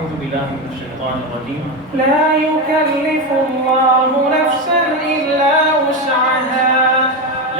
أعوذ بالله من الشيطان الرجيم. لا يكلف الله نفسا إلا وسعها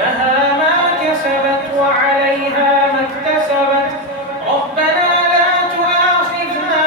لها ما كسبت وعليها ما اكتسبت ربنا لا تؤاخذنا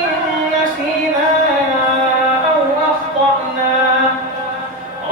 إن نسينا أو أخطأنا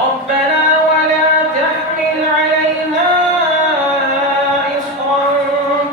ربنا ولا تحمل علينا إصرا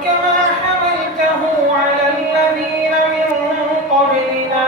كما حملته على الذين من قبلنا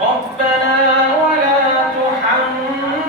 ربنا ولا تحملنا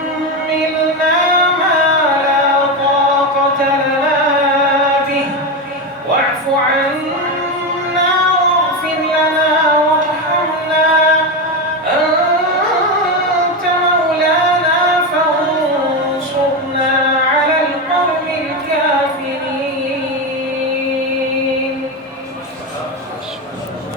ما لا طاقة لنا به واعف عنا واغفر لنا وارحمنا أنت مولانا فانصرنا على القوم الكافرين.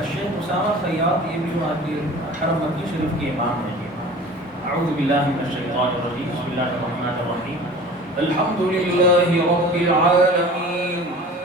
الشيخ أسامة خياط ये भी हमारे हरम मक्की शरीफ के इमाम हैं। أعوذ بالله من الشيطان الرجيم بسم الله الرحمن الرحيم الحمد لله رب العالمين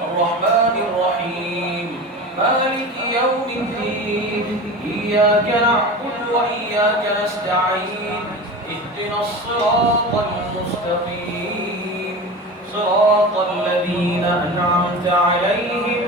الرحمن الرحيم مالك يوم الدين إياك نعبد وإياك نستعين اهدنا الصراط المستقيم صراط الذين أنعمت عليهم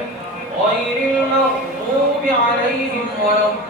غير المغضوب عليهم ولا الضالين.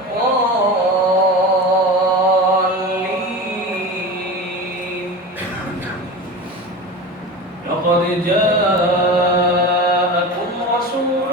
لقد جاءكم رسول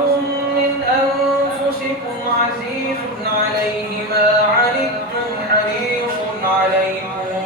من أنفسكم عزيز عليه ما عنتم حريص عليكم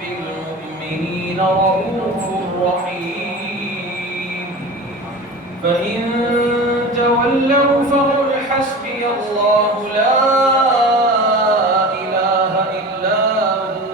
بالمؤمنين رؤوف رحيم فإن تولوا فقل حسبي الله لا إله إلا هو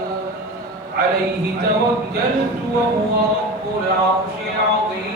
عليه توكلت وهو رب العرش العظيم.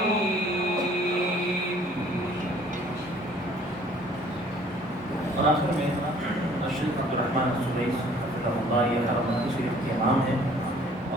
और आखिर में शेख अब्दुर्रहमान सुरैस रहमतुल्लाह ये हरम मक्की शरीफ के इमाम हैं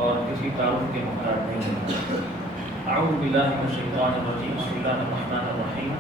और किसी तारुफ के मुहताज नहीं हैं। أعوذ بالله من الشيطان الرجيم بسم الله الرحمن الرحيم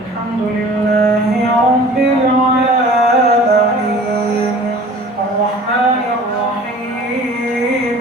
الحمد لله رب العالمين الرحمن الرحيم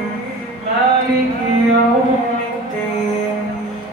مالك يوم الدين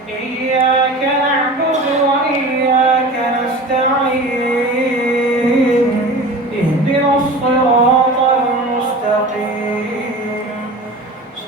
إياك نعبد وإياك نستعين اهدنا الصراط المستقيم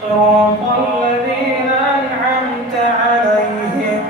صراط الذين أنعمت عليهم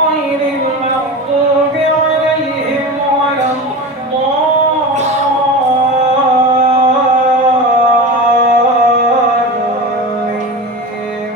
غير المغضوب عليهم ولا الضالين.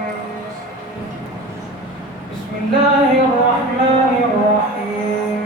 بسم الله الرحمن الرحيم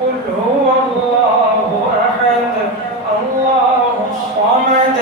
قل هو الله أحد الله الصمد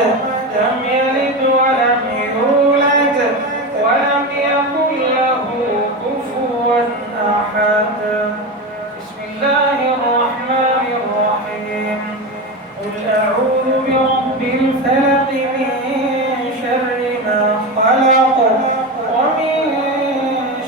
لم يلد ولم يولد ولم يكن له كفوا أحد. بسم الله الرحمن الرحيم قل أعوذ برب الفلق من شر ما خلق ومن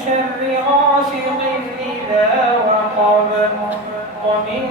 شر غاسق إذا وقب ومن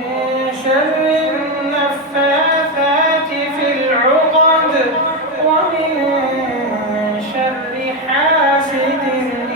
شر النفاثات في العقد ومن شر حاسد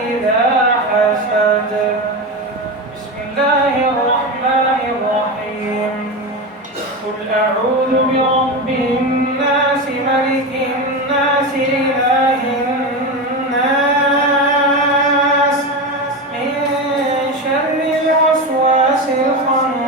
إذا حسد. بسم الله الرحمن الرحيم قل أعوذ برب الناس ملك الناس إله الناس من شر الوسواس الخناس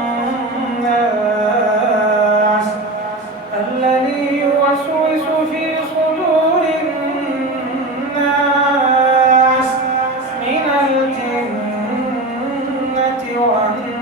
الذي يوسوس في صدور الناس من الجنة والناس.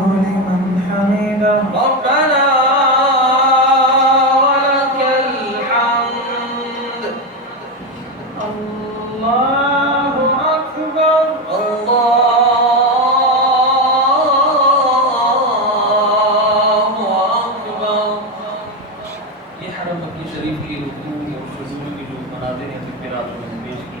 حرم مکی شریف کی رکوع اور سجود کی جو مناظر ہیں تکبیرات میں پیش کی.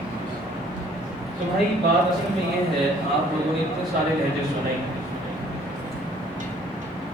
تو بھائی بات اصل میں یہ ہے، آپ لوگوں نے اتنے سارے لہجے سنے،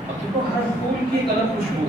اب دیکھو ہر پھول کی ایک الگ خوشبو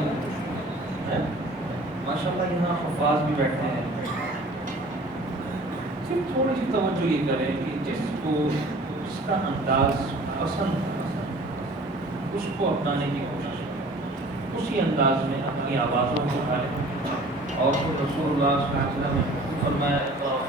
ہے. ماشاء اللہ یہاں حفاظ بھی بیٹھتے ہیں. صرف تھوڑی سی توجہ یہ کریں کہ جس کو جس کا انداز پسند اس کو اپنانے کی کوشش کریں، اسی انداز میں اپنی آوازوں کو ڈالیں. اور پھر رسول اللہ صلی اللہ علیہ وسلم نے فرمایا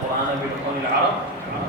قرآن بالقول العرب،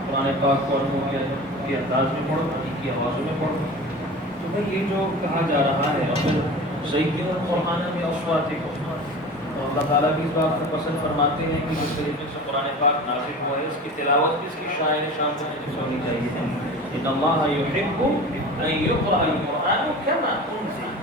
قرآن پاک کو عربوں کے انداز میں پڑھو، ان کی آوازوں میں پڑھو. تو بھائی یہ جو کہا جا رہا ہے، اور پھر صحیح قرآن میں اصواتکم، اللہ تعالیٰ بھی اس بات کو پسند فرماتے ہیں کہ جس طریقے سے قرآن پاک نازل ہوا ہے اس کی تلاوت بھی اس کی شاعر شان سے ہونی چاہیے. ان اللہ یحب ان یقرأ القرآن کما انزل.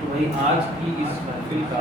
تو بھائی آج کی اس محفل کا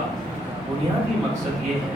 بنیادی مقصد یہ ہے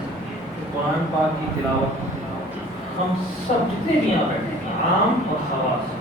کہ قرآن پاک کی تلاوت ہم سب جتنے بھی یہاں بیٹھے ہیں، عام اور خواص،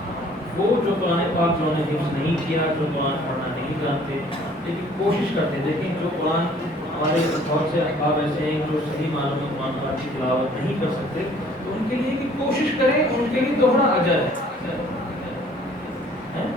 وہ جو قرآن پاک جو نے حفظ نہیں کیا، جو قرآن پڑھنا نہیں جانتے لیکن کوشش کرتے. دیکھیں جو قرآن ہمارے بہت سے احباب ایسے ہیں جو صحیح معنوں میں قرآن پاک کی تلاوت نہیں کر سکتے، تو ان کے لیے کہ کوشش کریں، ان کے لیے دوہرا اجر ہے.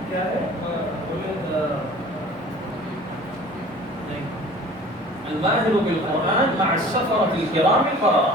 کیا ہے الماهر بالقرآن مع السفرة الكرام البررة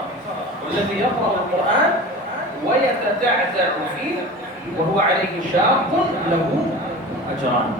والذي يقرأ القرآن ويتتعتع فيه وهو عليه شاق له أجران.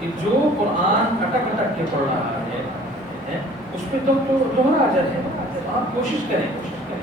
کہ جو قرآن اٹک اٹک کے پڑھ رہا ہے اس پہ تو دوہرا اجر ہے. آپ کوشش کریں،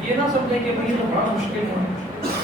یہ نہ سمجھیں کہ یہ تو بڑا مشکل ہے.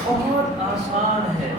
بہت آسان ہے،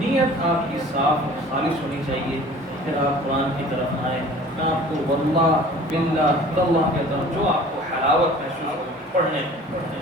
نیت آپ کی صاف خالص ہونی چاہیے. پھر آپ قرآن کی طرف آئیں، میں آپ کو واللہ باللہ تاللہ کہتا ہوں، جو آپ کو حلاوت محسوس ہوگی پڑھنے میں،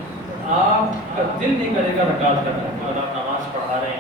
آپ کا دل نہیں کرے گا رکعت کرنے. اگر آپ نماز پڑھا رہے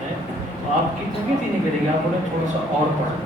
ہیں تو آپ کی طبیعت ہی نہیں کرے گا، آپ انہیں تھوڑا سا اور پڑھیں.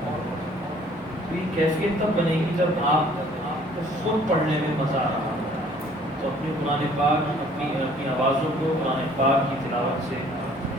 تو یہ کیفیت تب بنے گی جب آپ کو خود پڑھنے میں مزہ آ رہا ہے. تو اپنی قرآن پاک اپنی آوازوں کو قرآن پاک کی تلاوت سے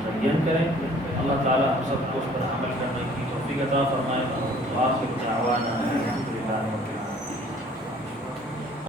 مزین کریں. اللہ تعالیٰ ہم سب کو اس پر عمل کرنے کی توفیق عطا فرمائے. آخر دعوانا الحمد للہ.